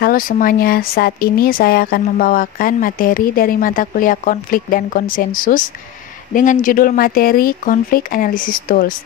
Halo semuanya, saat ini saya akan membawakan materi dari mata kuliah Konflik dan Konsensus dengan judul materi Konflik Analysis Tools.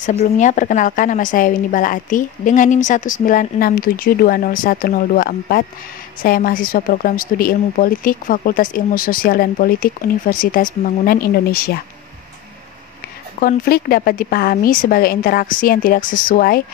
Sebelumnya, perkenalkan, nama saya Windy Balaati dengan NIM 19672011024. Saya mahasiswa program studi Ilmu Politik, Fakultas Ilmu Sosial dan Politik, Universitas Pembangunan Indonesia. Konflik dapat dipahami sebagai interaksi yang tidak sesuai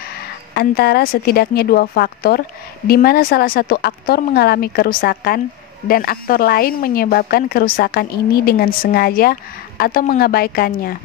antara setidaknya dua faktor, di mana salah satu aktor mengalami kerusakan dan aktor lain menyebabkan kerusakan ini dengan sengaja atau mengabaikannya.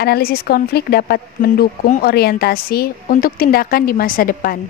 Analisis konflik dapat mendukung orientasi untuk tindakan di masa depan.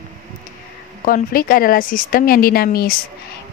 Konflik adalah sistem yang dinamis.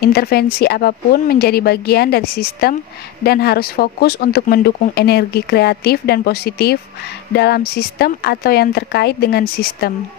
Intervensi apapun menjadi bagian dari sistem dan harus fokus untuk mendukung energi kreatif dan positif dalam sistem atau yang terkait dengan sistem.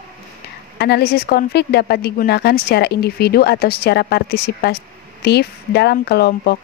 Analisis konflik dapat digunakan secara individu atau secara partisipatif dalam kelompok.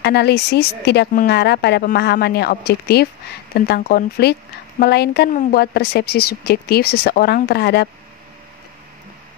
Analisis tidak mengarah pada pemahaman yang objektif tentang konflik, melainkan membuat persepsi subjektif seseorang terhadap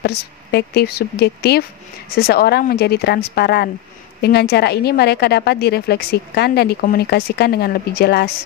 perspektif subjektif seseorang menjadi transparan. Dengan cara ini mereka dapat direfleksikan dan dikomunikasikan dengan lebih jelas.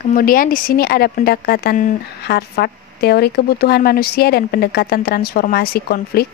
Kemudian di sini ada pendekatan Harvard, teori kebutuhan manusia dan pendekatan transformasi konflik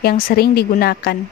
yang sering digunakan.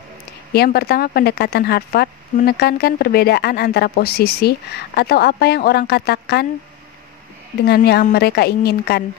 Yang pertama, pendekatan Harvard menekankan perbedaan antara posisi atau apa yang orang katakan dengan yang mereka inginkan,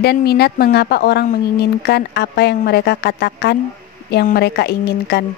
dan minat mengapa orang menginginkan apa yang mereka katakan yang mereka inginkan.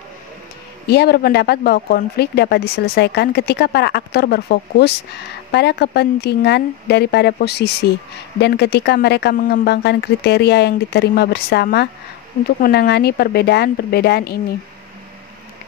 Ia berpendapat bahwa konflik dapat diselesaikan ketika para aktor berfokus pada kepentingan daripada posisi, dan ketika mereka mengembangkan kriteria yang diterima bersama untuk menangani perbedaan-perbedaan ini.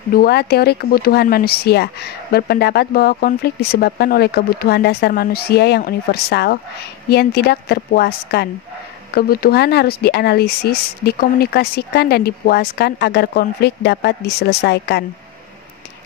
2. Teori kebutuhan manusia berpendapat bahwa konflik disebabkan oleh kebutuhan dasar manusia yang universal yang tidak terpuaskan. Kebutuhan harus dianalisis, dikomunikasikan, dan dipuaskan agar konflik dapat diselesaikan.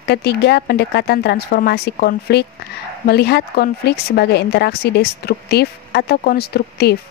Ketiga, pendekatan transformasi konflik melihat konflik sebagai interaksi destruktif atau konstruktif,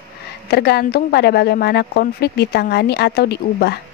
tergantung pada bagaimana konflik ditangani atau diubah.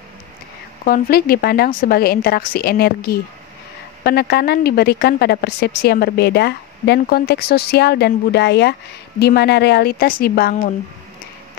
Konflik dipandang sebagai interaksi energi. Penekanan diberikan pada persepsi yang berbeda dan konteks sosial dan budaya di mana realitas dibangun.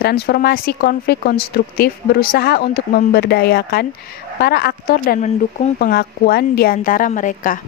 Transformasi konflik konstruktif berusaha untuk memberdayakan para aktor dan mendukung pengakuan di antara mereka.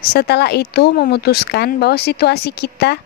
Setelah itu memutuskan bahwa situasi kita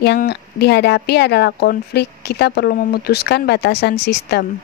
yang dihadapi adalah konflik, kita perlu memutuskan batasan sistem.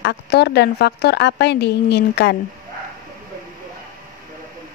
Aktor dan faktor apa yang diinginkan,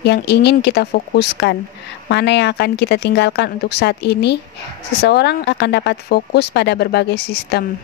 yang ingin kita fokuskan, mana yang akan kita tinggalkan untuk saat ini. Seseorang akan dapat fokus pada berbagai sistem.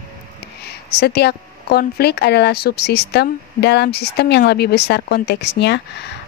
Setiap konflik adalah subsistem dalam sistem yang lebih besar konteksnya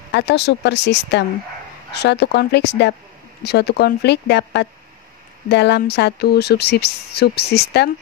atau supersistem. Suatu konflik dapat dalam satu subsistem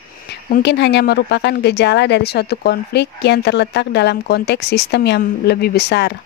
mungkin hanya merupakan gejala dari suatu konflik yang terletak dalam konteks sistem yang lebih besar.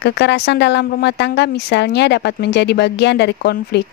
Kekerasan dalam rumah tangga misalnya dapat menjadi bagian dari konflik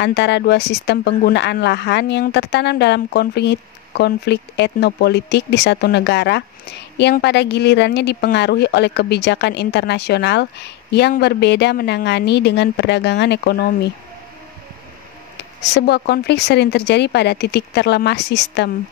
antara dua sistem penggunaan lahan yang tertanam dalam konflik etnopolitik di satu negara yang pada gilirannya dipengaruhi oleh kebijakan internasional yang berbeda menangani dengan perdagangan ekonomi. Sebuah konflik sering terjadi pada titik terlemah sistem,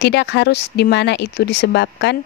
tidak harus di mana itu disebabkan.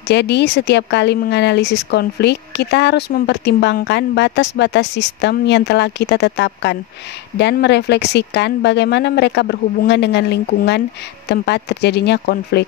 Jadi, setiap kali menganalisis konflik, kita harus mempertimbangkan batas-batas sistem yang telah kita tetapkan dan merefleksikan bagaimana mereka berhubungan dengan lingkungan tempat terjadinya konflik.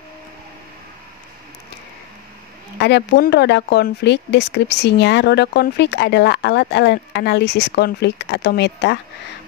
Adapun roda konflik, deskripsinya, roda konflik adalah alat analisis konflik atau meta,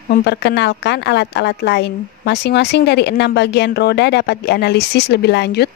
memperkenalkan alat-alat lain. Masing-masing dari 6 bagian roda dapat dianalisis lebih lanjut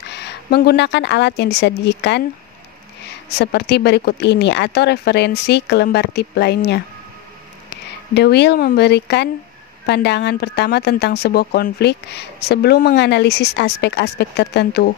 menggunakan alat yang disajikan seperti berikut ini atau referensi ke lembar tip lainnya. The Wheel memberikan pandangan pertama tentang sebuah konflik sebelum menganalisis aspek-aspek tertentu.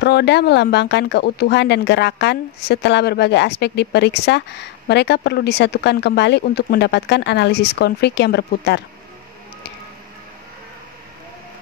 Roda melambangkan keutuhan dan gerakan. Setelah berbagai aspek diperiksa, mereka perlu disatukan kembali untuk mendapatkan analisis konflik yang berputar.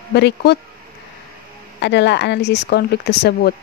Berikut adalah analisis konflik tersebut.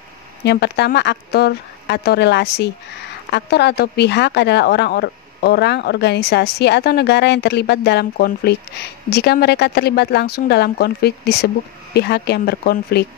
Yang pertama, aktor atau relasi. Aktor atau pihak adalah orang, organisasi, atau negara yang terlibat dalam konflik. Jika mereka terlibat langsung dalam konflik, disebut pihak yang berkonflik.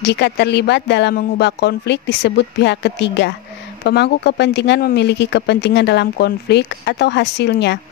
Jika terlibat dalam mengubah konflik, disebut pihak ketiga. Pemangku kepentingan memiliki kepentingan dalam konflik atau hasilnya,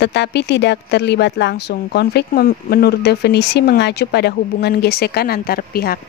tetapi tidak terlibat langsung. Konflik menurut definisi mengacu pada hubungan gesekan antar pihak.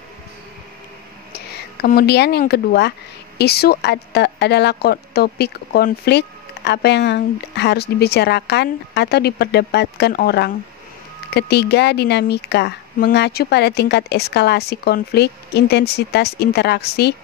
Kemudian yang kedua, isu adalah topik konflik, apa yang harus dibicarakan atau diperdebatkan orang. Ketiga, dinamika, mengacu pada tingkat eskalasi konflik, intensitas interaksi,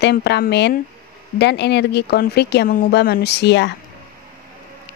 temperamen, dan energi konflik yang mengubah manusia.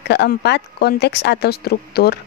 Keempat, konteks atau struktur.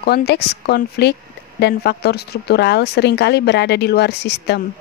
Konteks konflik dan faktor struktural seringkali berada di luar sistem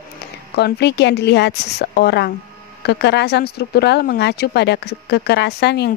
konflik yang dilihat seseorang. Kekerasan struktural mengacu pada kekerasan yang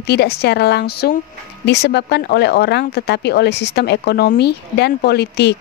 tidak secara langsung disebabkan oleh orang, tetapi oleh sistem ekonomi dan politik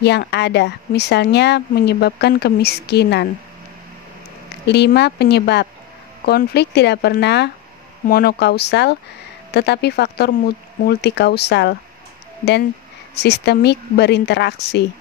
yang ada, misalnya menyebabkan kemiskinan. 5. Penyebab. Konflik tidak pernah monokausal, tetapi faktor multikausal dan sistemik berinteraksi.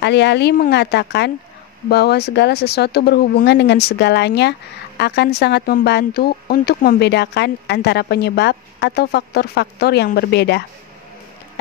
Alih-alih mengatakan bahwa segala sesuatu berhubungan dengan segalanya, akan sangat membantu untuk membedakan antara penyebab atau faktor-faktor yang berbeda.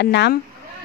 6.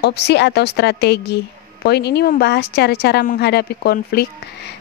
Opsi atau strategi. Poin ini membahas cara-cara menghadapi konflik,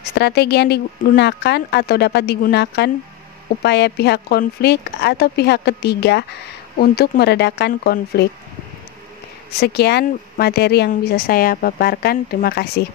strategi yang digunakan atau dapat digunakan, upaya pihak konflik atau pihak ketiga untuk meredakan konflik. Sekian materi yang bisa saya paparkan. Terima kasih.